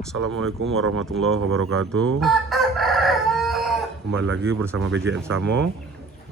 Assalamualaikum warahmatullahi wabarakatuh. Kembali lagi bersama BJM Samo.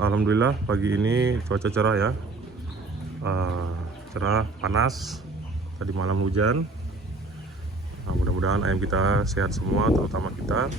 Alhamdulillah pagi ini cuaca cerah ya, cerah, panas. Tadi malam hujan. Mudah-mudahan ayam kita sehat semua, terutama kita.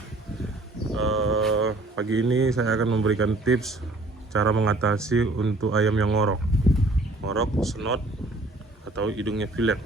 Pagi ini saya akan memberikan tips cara mengatasi untuk ayam yang ngorok, senot atau hidungnya filet.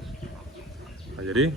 Nah, jadi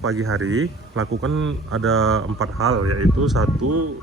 pagi hari lakukan ada 4 hal, yaitu satu,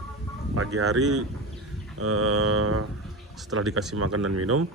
pagi hari setelah dikasih makan dan minum,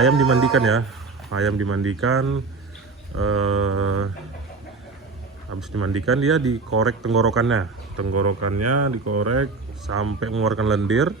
ayam dimandikan ya, habis dimandikan dia dikorek tenggorokannya dikorek sampai mengeluarkan lendir.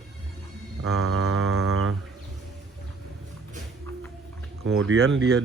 Kemudian dia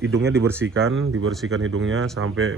hidungnya dibersihkan hidungnya sampai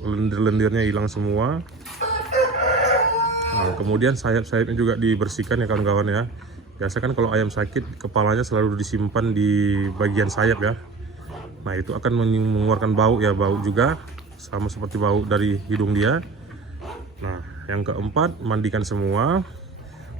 lendir-lendirnya hilang semua. Kemudian sayap-sayapnya juga dibersihkan ya kawan-kawan ya. Biasa kan kalau ayam sakit kepalanya selalu disimpan di bagian sayap ya. Nah, itu akan mengeluarkan bau ya, bau juga sama seperti bau dari hidung dia. Nah, yang keempat, mandikan semua.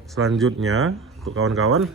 Selanjutnya untuk kawan-kawan,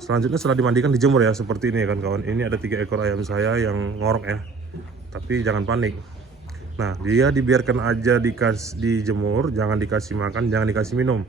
selanjutnya setelah dimandikan dijemur ya, seperti ini ya kawan-kawan. Ini ada 3 ekor ayam saya yang ngorok ya, tapi jangan panik. Nah, dia dibiarkan aja dijemur, jangan dikasih makan, jangan dikasih minum.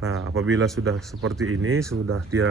Nah, apabila sudah seperti ini, sudah dia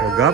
logap,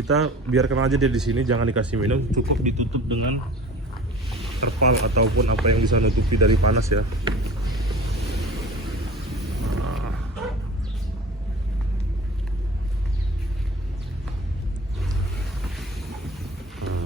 kita biarkan aja dia di sini, jangan dikasih minum, cukup ditutup dengan terpal ataupun apa yang bisa nutupi dari panas ya.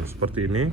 Seperti ini,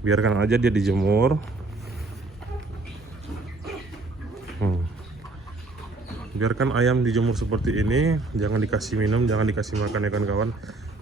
biarkan aja dia dijemur. Biarkan ayam dijemur seperti ini, jangan dikasih minum, jangan dikasih makan ya kawan-kawan,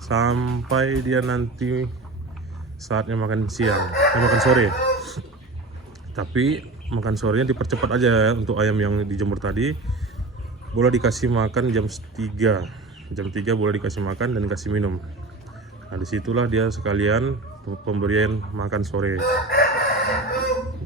sampai dia nanti saatnya makan siang, makan sore. Tapi makan sorenya dipercepat aja ya, untuk ayam yang dijemur tadi. Boleh dikasih makan jam 3 boleh dikasih makan dan dikasih minum. Nah, disitulah dia sekalian pemberian makan sore.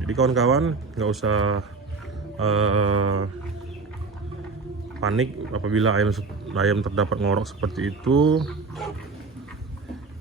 Jadi kawan-kawan nggak usah panik apabila ayam terdapat ngorok seperti itu.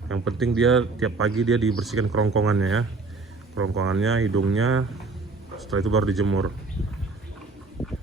Yang penting dia tiap pagi dia dibersihkan kerongkongannya ya, hidungnya. Setelah itu baru dijemur.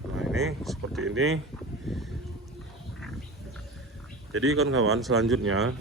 Nah, ini seperti ini. Jadi kawan-kawan, selanjutnya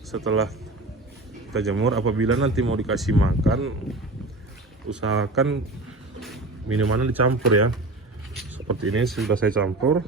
setelah kita jemur, apabila nanti mau dikasih makan, usahakan minumannya dicampur ya. Seperti ini sudah saya campur.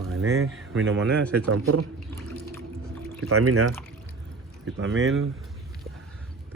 Nah, ini minumannya saya campur vitamin ya, vitamin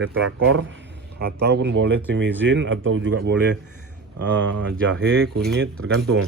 tetrakor, ataupun boleh trimizin, atau juga boleh jahe, kunyit, tergantung.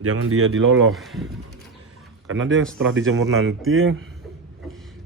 Jangan dia diloloh, karena dia setelah dijemur nanti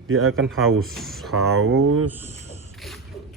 dia akan haus.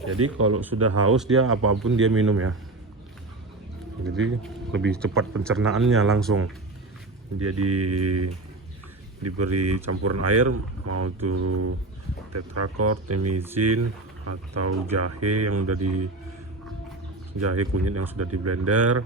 Jadi kalau sudah haus, dia apapun dia minum ya. Jadi lebih cepat pencernaannya, langsung dia diberi campuran air, mau itu tetrakor, trimizin, atau jahe yang udah jahe kunyit yang sudah di blender,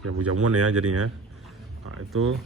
jamu-jamuan ya jadinya. Nah, itu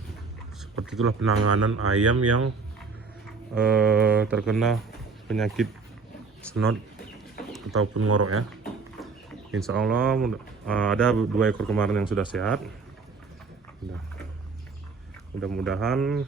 seperti itulah penanganan ayam yang terkena penyakit senot ataupun ngorok ya. Insya Allah ada 2 ekor kemarin yang sudah sehat. Mudah-mudahan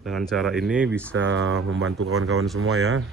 dengan cara ini bisa membantu kawan-kawan semua ya.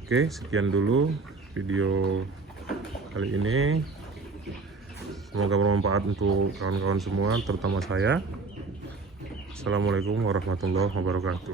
Oke, sekian dulu video kali ini. Semoga bermanfaat untuk kawan-kawan semua, terutama saya. Assalamualaikum warahmatullahi wabarakatuh.